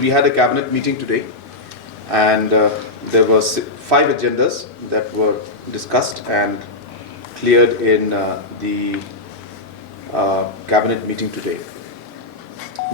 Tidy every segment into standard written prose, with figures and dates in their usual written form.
we had a cabinet meeting today, and there were 5 agendas that were discussed and cleared in the cabinet meeting today.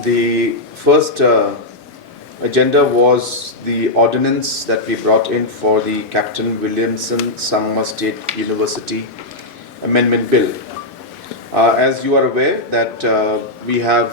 The first agenda was the ordinance that we brought in for the Captain Williamson Sangma State University Amendment Bill. As you are aware that we have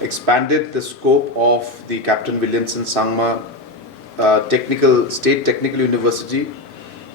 expanded the scope of the Captain Williamson Sangma State Technical University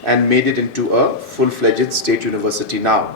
and made it into a full-fledged state university now.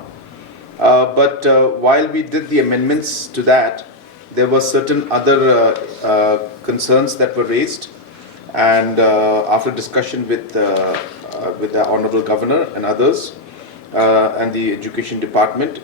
But while we did the amendments to that, there were certain other concerns that were raised, and after discussion with the Honorable Governor and others and the Education Department,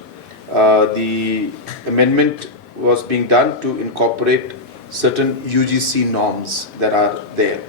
the amendment was being done to incorporate certain UGC norms that are there,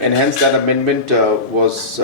and hence that amendment was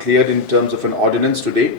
cleared in terms of an ordinance today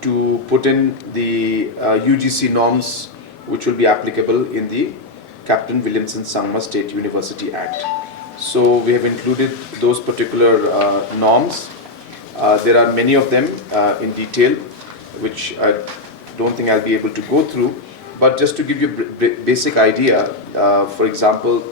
to put in the UGC norms which will be applicable in the Captain Williamson Sangma State University Act. So we have included those particular norms. There are many of them in detail, which I don't think I'll be able to go through, but just to give you a basic idea, for example,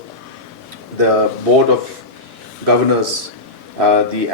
the Board of Governors, the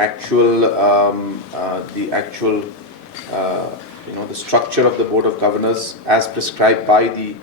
structure of the Board of Governors as prescribed by the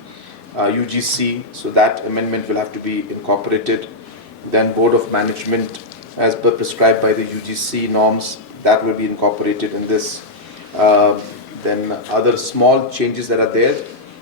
UGC, so that amendment will have to be incorporated. Then Board of Management as per prescribed by the UGC norms, that will be incorporated in this. Then other small changes that are there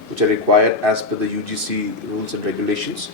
which are required as per the UGC rules and regulations.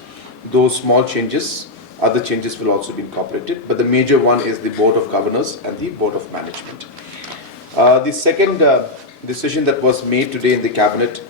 Those small changes, other changes will also be incorporated, but the major one is the Board of Governors and the Board of Management. The second decision that was made today in the cabinet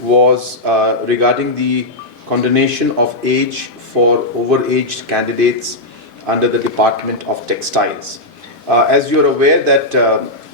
was regarding the condonation of age for overaged candidates under the Department of Textiles. As you are aware that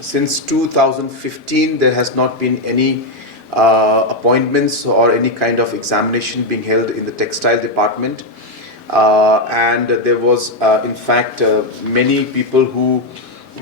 since 2015 there has not been any appointments or any kind of examination being held in the textile department, and there was in fact many people who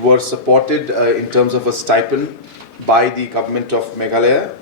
were supported in terms of a stipend by the government of Meghalaya,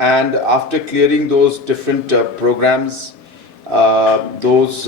and after clearing those different programs, those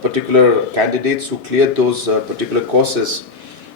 particular candidates who cleared those particular courses,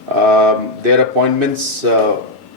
their appointments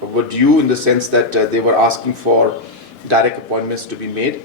were due, in the sense that they were asking for direct appointments to be made,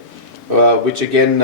which again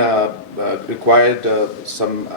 required some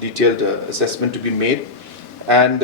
detailed assessment to be made, and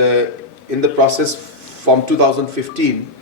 in the process from 2015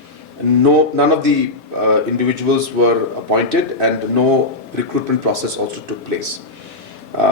none of the individuals were appointed, and no recruitment process also took place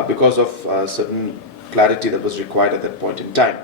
because of certain clarity that was required at that point in time,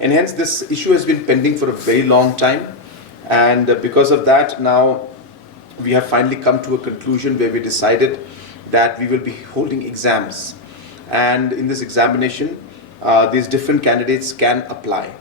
and hence this issue has been pending for a very long time. And because of that, now we have finally come to a conclusion where we decided that we will be holding exams, and in this examination these different candidates can apply,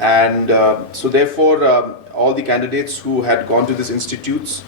and so therefore all the candidates who had gone to these institutes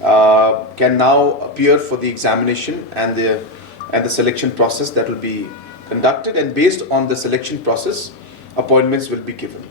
can now appear for the examination and the selection process that will be conducted, and based on the selection process appointments will be given.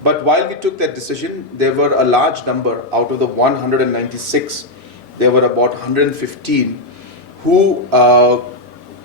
But while we took that decision, there were a large number out of the 196, there were about 115 who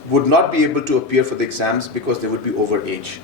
would not be able to appear for the exams because they would be over age.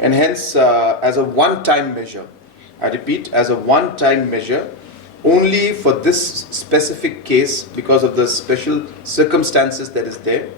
And hence, as a one-time measure, I repeat, as a one-time measure, only for this specific case, because of the special circumstances that is there,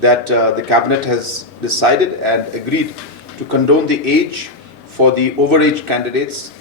that the cabinet has decided and agreed to condone the age for the overage candidates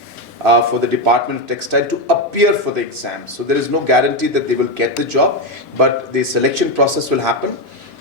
for the Department of Textile to appear for the exam. So there is no guarantee that they will get the job, but the selection process will happen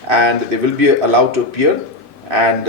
and they will be allowed to appear, and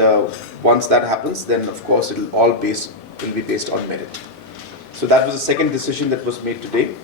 once that happens, then of course it will be based on merit. So that was the second decision that was made today.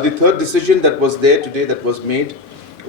The third decision that was there today, that was made,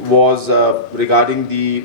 was regarding the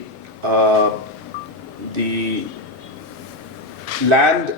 land,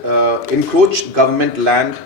encroached government land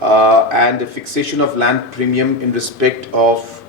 and the fixation of land premium in respect of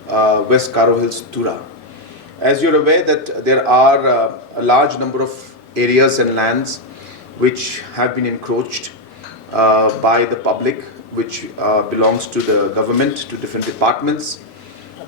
West Karo Hills, Tura. As you're aware that there are a large number of areas and lands which have been encroached by the public, which belongs to the government, to different departments.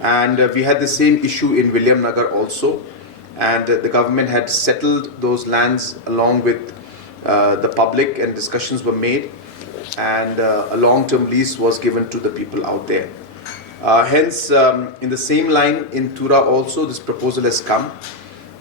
And we had the same issue in William Nagar also, and the government had settled those lands along with the public, and discussions were made, and a long-term lease was given to the people out there. Hence, in the same line in Tura also, this proposal has come.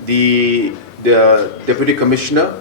The Deputy Commissioner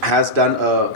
has done an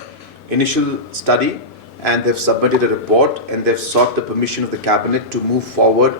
initial study, and they've submitted a report, and they've sought the permission of the Cabinet to move forward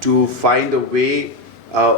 to find a way,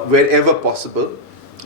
wherever possible,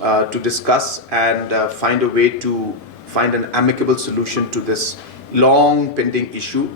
to discuss and find a way to find an amicable solution to this long pending issue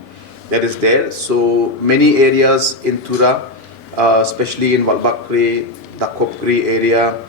that is there. So many areas in Tura, especially in Walbakri, the Kopri area,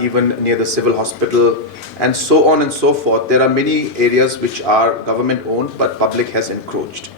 even near the civil hospital, and so on and so forth, there are many areas which are government owned but public has encroached.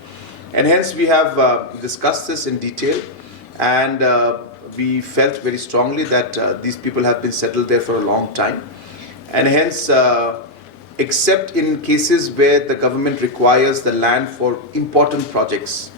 And hence we have discussed this in detail, and we felt very strongly that these people have been settled there for a long time, and hence except in cases where the government requires the land for important projects,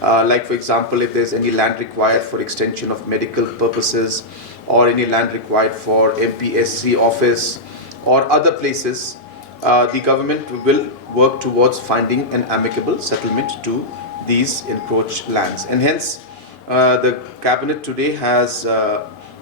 like for example if there's any land required for extension of medical purposes, or any land required for MPSC office or other places, the government will work towards finding an amicable settlement to these encroached lands. And hence the Cabinet today has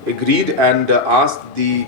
agreed and asked the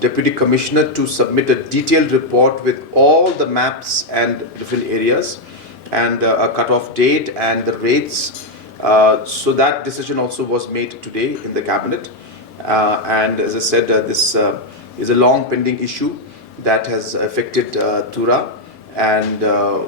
Deputy Commissioner to submit a detailed report with all the maps and different areas, and a cut-off date and the rates. So that decision also was made today in the Cabinet. And as I said, this is a long pending issue that has affected Tura, and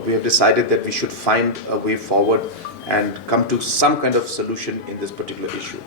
we have decided that we should find a way forward and come to some kind of solution in this particular issue.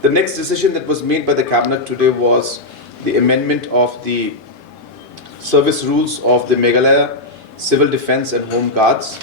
The next decision that was made by the Cabinet today was the amendment of the service rules of the Meghalaya Civil Defence and Home Guards.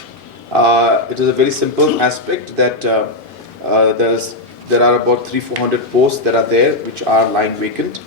It is a very simple aspect that there are about 300-400 posts that are there which are lying vacant,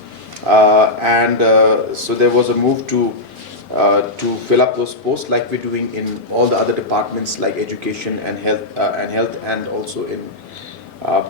so there was a move to fill up those posts like we're doing in all the other departments like education and health and also in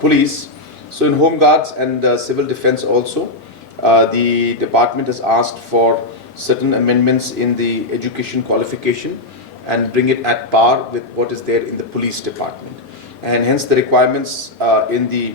police. So in Home Guards and Civil Defence also, the department has asked for certain amendments in the education qualification and bring it at par with what is there in the police department. And hence the requirements in the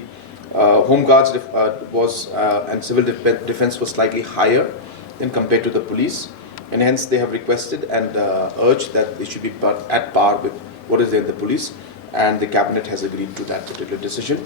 Home Guards and Civil Defence was slightly higher than compared to the police. And hence they have requested and urged that they should be at par with what is there in the police. And the Cabinet has agreed to that particular decision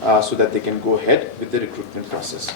so that they can go ahead with the recruitment process.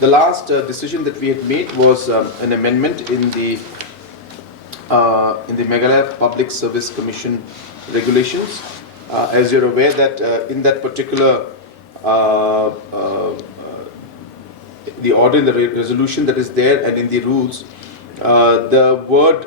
The last decision that we had made was an amendment in the Meghalaya Public Service Commission regulations. As you're aware that in that particular the order in the resolution that is there and in the rules, the word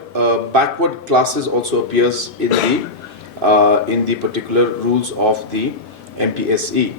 backward classes also appears in the particular rules of the MPSE.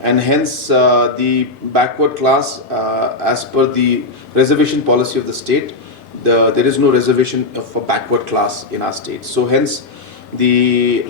And hence the backward class, as per the reservation policy of the state, there is no reservation for backward class in our state. So hence the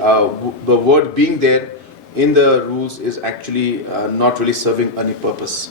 word being there in the rules is actually not really serving any purpose.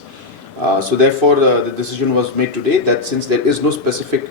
So therefore the decision was made today that since there is no specific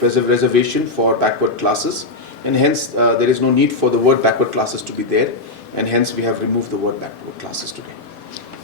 reservation for backward classes, and hence there is no need for the word backward classes to be there, and hence we have removed the word backward classes today.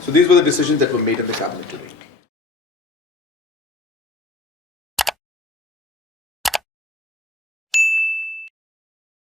So these were the decisions that were made in the Cabinet today.